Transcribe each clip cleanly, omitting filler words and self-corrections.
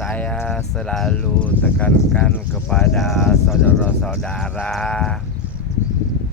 Saya selalu tekankan kepada saudara-saudara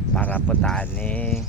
para petani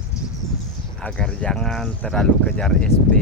agar jangan terlalu kejar SP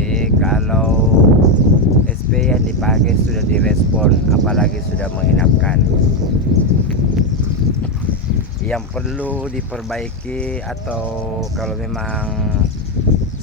kalau SP yang dipakai sudah direspon, apalagi sudah menginapkan. Yang perlu diperbaiki atau kalau memang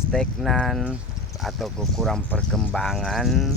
stagnan atau kurang perkembangan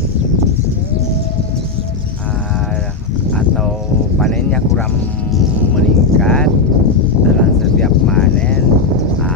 atau panennya kurang meningkat dalam setiap panen,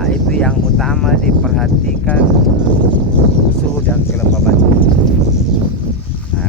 itu yang utama diperhatikan, suhu dan kelembaban.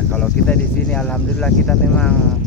Kalau kita di sini alhamdulillah kita memang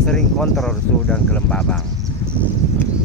sering kontrol suhu dan kelembaban.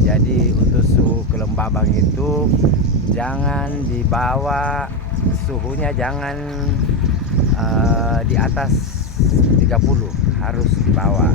Jadi untuk suhu kelembaban itu jangan dibawa, suhunya jangan di atas 30, harus dibawa.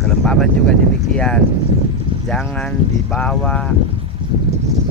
Kelembaban juga demikian, jangan dibawa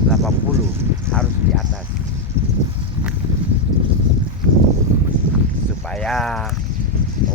80, harus di atas, supaya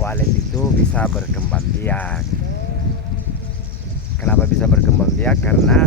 walet itu bisa berkembang biak. Kenapa bisa berkembang biak? Karena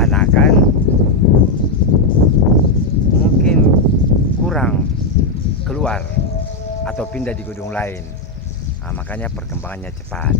anakan mungkin kurang keluar atau pindah di gedung lain, makanya perkembangannya cepat.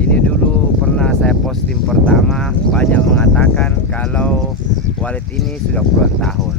Ini dulu pernah saya posting pertama, banyak mengatakan kalau walet ini sudah puluhan tahun.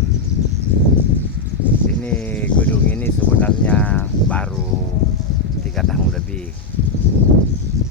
Ini gedung ini sebenarnya baru 3 tahun lebih,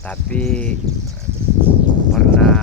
tapi pernah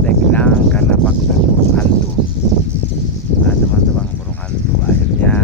stagnan karena faktor burung hantu. Teman-teman, burung hantu akhirnya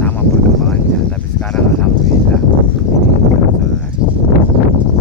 lama perkembangannya, tapi sekarang alhamdulillah saudara.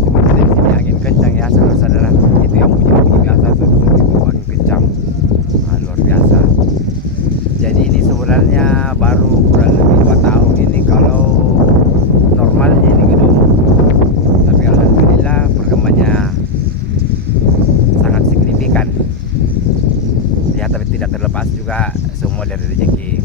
Cuma di sini angin kencang ya saudara-saudara, itu yang bunyi-bunyi biasa itu angin kencang, luar biasa. Jadi ini sebenarnya baru kurang lebih 2 tahun ini kalau normalnya ini gedung, tapi alhamdulillah perkembangannya sangat signifikan ya. Tapi tidak terlepas juga semua dari rezeki,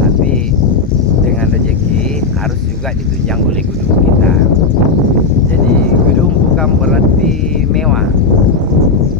tapi dengan rezeki harus juga ditunjang oleh gedung kita. Jadi gedung bukan berarti mewah,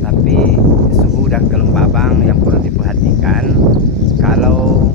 tapi suhu dan kelembaban yang perlu diperhatikan. Kalau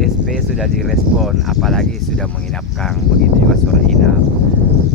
SP sudah direspon, apalagi sudah menginapkan, begitu juga surat inap.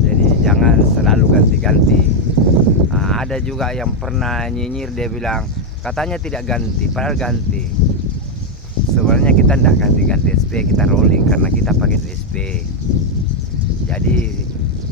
Jadi jangan selalu ganti-ganti. Ada juga yang pernah nyinyir, dia bilang katanya tidak ganti, padahal ganti. Sebenarnya kita tidak ganti-ganti SP, kita rolling karena kita pakai SP. Jadi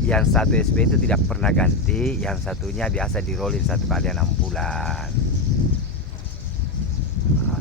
yang satu SP itu tidak pernah ganti, yang satunya biasa di rolling 1 kali 6 bulan.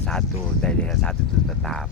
Satu itu tetap.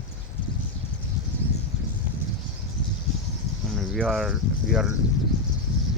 Biar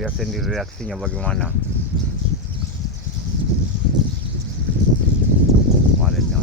sendiri reaksinya bagaimana. Waletnya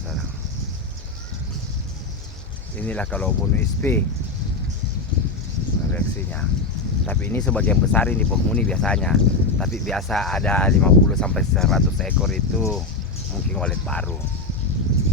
salah. Inilah kalau bunuh SP reaksinya. Tapi ini sebagian besar ini penghuni biasanya. Tapi biasa ada 50 sampai 100 ekor itu mungkin walet baru,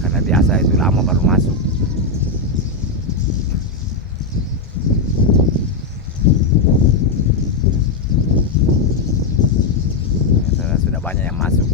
karena biasa itu lama baru masuk. Sudah banyak yang masuk,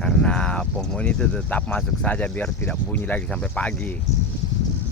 karena penghuni itu tetap masuk saja biar tidak bunyi lagi sampai pagi.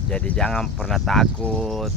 Jadi jangan pernah takut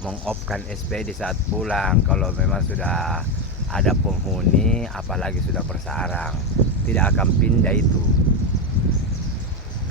mengopkan SP di saat pulang. Kalau memang sudah ada penghuni, apalagi sudah bersarang, tidak akan pindah itu,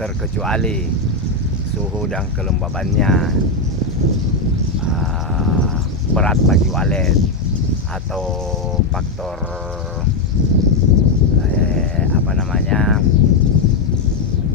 terkecuali suhu dan kelembabannya berat bagi walet, atau faktor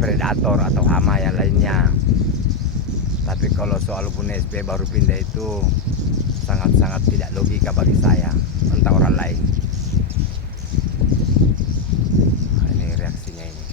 predator atau hama yang lainnya. Tapi kalau soal bunuh SP baru pindah itu sangat-sangat tidak logika bagi saya, entah orang lain. Ini reaksinya ini.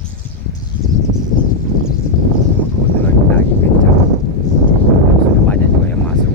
Kebetulan lagi kencang, sudah banyak juga yang masuk.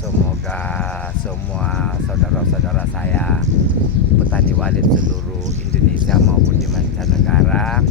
Semoga semua saudara-saudara saya petani walet seluruh Indonesia maupun di mancanegara,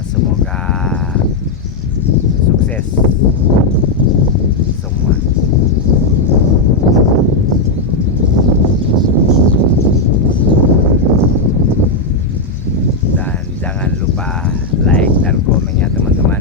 semoga sukses semua. Dan jangan lupa like dan komennya teman-teman,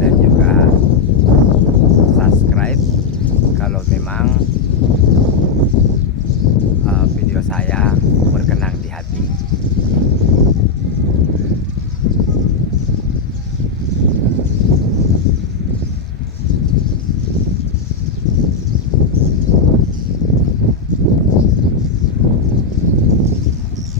dan juga subscribe kalau memang video saya berkenan di hati.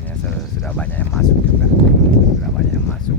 Ini sudah banyak yang masuk juga, sudah banyak yang masuk,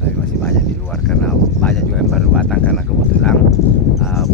tapi masih banyak di luar karena banyak juga yang baru datang karena kebetulan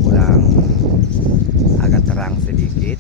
bulan agak terang sedikit,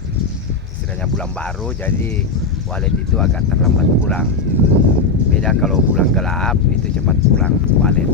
istilahnya bulan baru, jadi walet itu agak terlambat pulang. Beda kalau bulan gelap itu cepat pulang walet.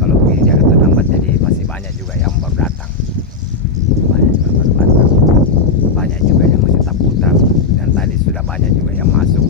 Kalau begini dia agak terlambat, jadi masih banyak juga yang baru datang, banyak juga baru datang, banyak juga yang masih tak putar, dan tadi sudah banyak juga yang masuk.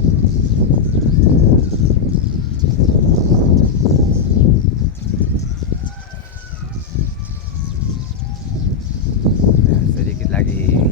Sedikit lagi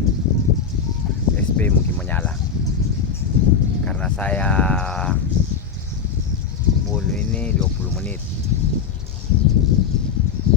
SP mungkin menyala karena saya bulu ini 20 menit,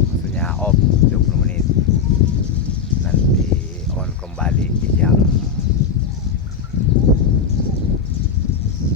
maksudnya off 20 menit, nanti on kembali di jam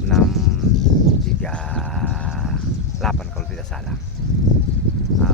6.38 kalau tidak salah.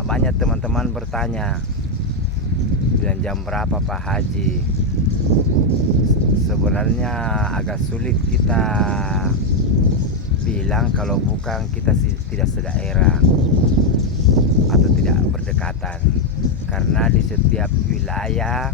Banyak teman-teman bertanya, dan jam berapa Pak Haji? Sebenarnya agak sulit kita bilang kalau bukan kita tidak sedaerah atau tidak berdekatan, karena di setiap wilayah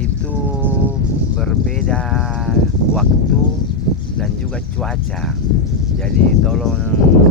itu berbeda waktu dan juga cuaca. Jadi tolong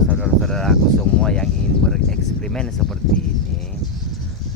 saudara-saudaraku semua yang ingin bereksperimen seperti ini,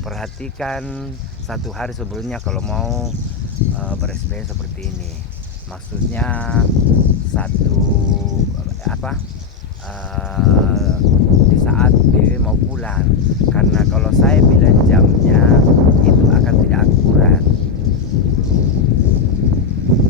perhatikan satu hari sebelumnya kalau mau bereksperimen seperti ini. Maksudnya di saat BW mau pulang, karena kalau saya bilang jamnya itu akan tidak akurat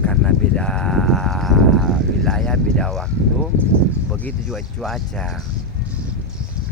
karena beda wilayah, beda waktu, begitu juga cuaca.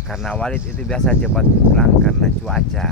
Karena walet itu biasa cepat pulang karena cuaca.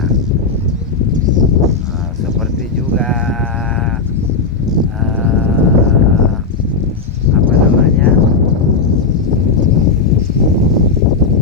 Seperti juga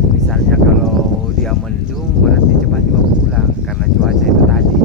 misalnya kalau dia mendung berarti cepat juga pulang karena cuaca itu tadi.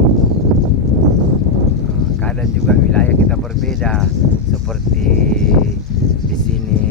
Kadang juga wilayah kita berbeda, seperti di sini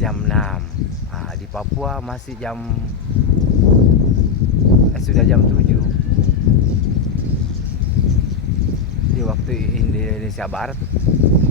jam 6, di Papua masih sudah jam 7. Di waktu Indonesia Barat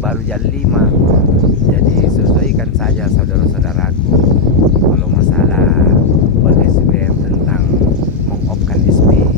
baru jam 5. Jadi sesuaikan saja saudara-saudaraku kalau masalah ber-SBM tentang mengopkan SP.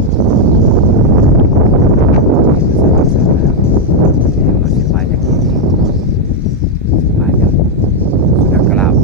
Itu saudara-saudara. Ini masih banyak ini. Masih banyak. Sudah gelap.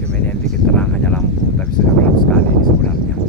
Cuma ini yang bikin terang hanya lampu, tapi sudah gelap sekali ini sebenarnya.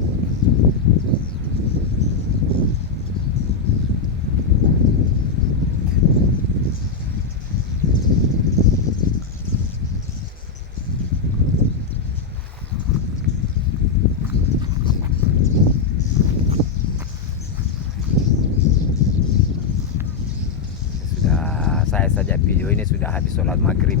Saya saja video ini sudah habis sholat maghrib.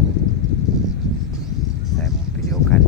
Saya mau videokan.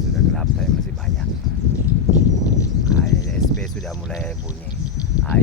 Sudah gelap tapi masih banyak. Ini SP sudah mulai bunyi.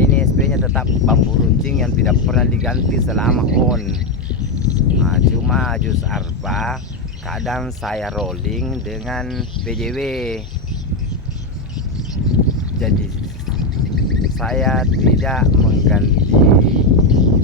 Ini SP-nya tetap bambu runcing yang tidak pernah diganti selama on. Cuma jus arpa kadang saya rolling dengan PJW Jadi saya tidak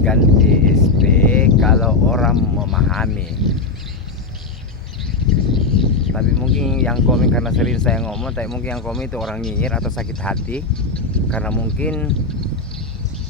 ganti SP kalau orang memahami. Tapi mungkin yang komen, karena sering saya ngomong, tapi mungkin yang komen itu orang nyinyir atau sakit hati karena mungkin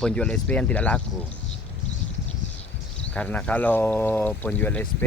penjual SP yang tidak laku. Karena kalau penjual SP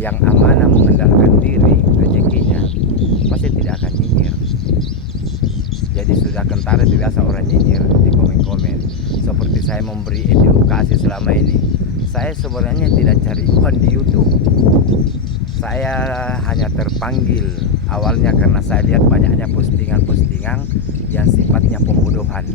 yang amanah mengandalkan diri rezekinya pasti tidak akan nyinyir. Jadi sudah kentara itu biasa orang nyinyir di komen-komen. Seperti saya memberi edukasi selama ini, saya sebenarnya tidak cari uang di YouTube. Saya hanya terpanggil awalnya karena saya lihat banyaknya postingan-postingan yang sifatnya pembodohan.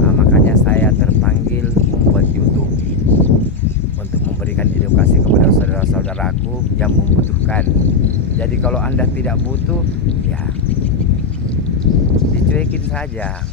Nah, makanya saya terpanggil membuat YouTube untuk memberikan edukasi kepada saudara-saudaraku yang membutuhkan. Jadi kalau Anda tidak butuh, ya dicuekin saja.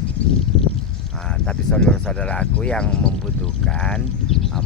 Nah, tapi saudara-saudaraku yang membutuhkan,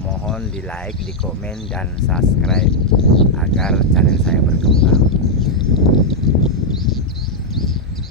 mohon di like, di komen, dan subscribe agar channel saya berkembang.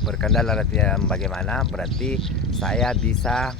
Berkendala artinya bagaimana? Berarti saya bisa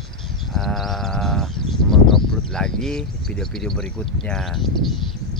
mengupload lagi video-video berikutnya.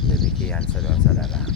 Demikian saudara-saudara.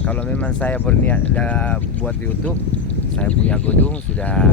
Kalau memang saya berniat buat YouTube, saya punya gedung sudah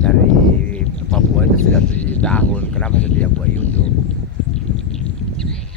dari Papua itu sudah 7 tahun. Kenapa saya tidak buat YouTube?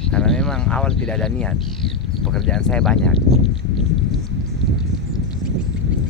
Karena memang awal tidak ada niat. Pekerjaan saya banyak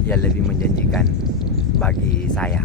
yang lebih menjanjikan bagi saya.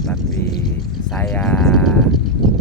Tapi saya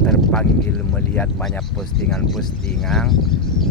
terpanggil melihat banyak postingan-postingan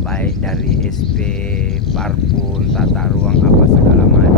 baik dari SP, parfum, tata ruang, apa segala macam.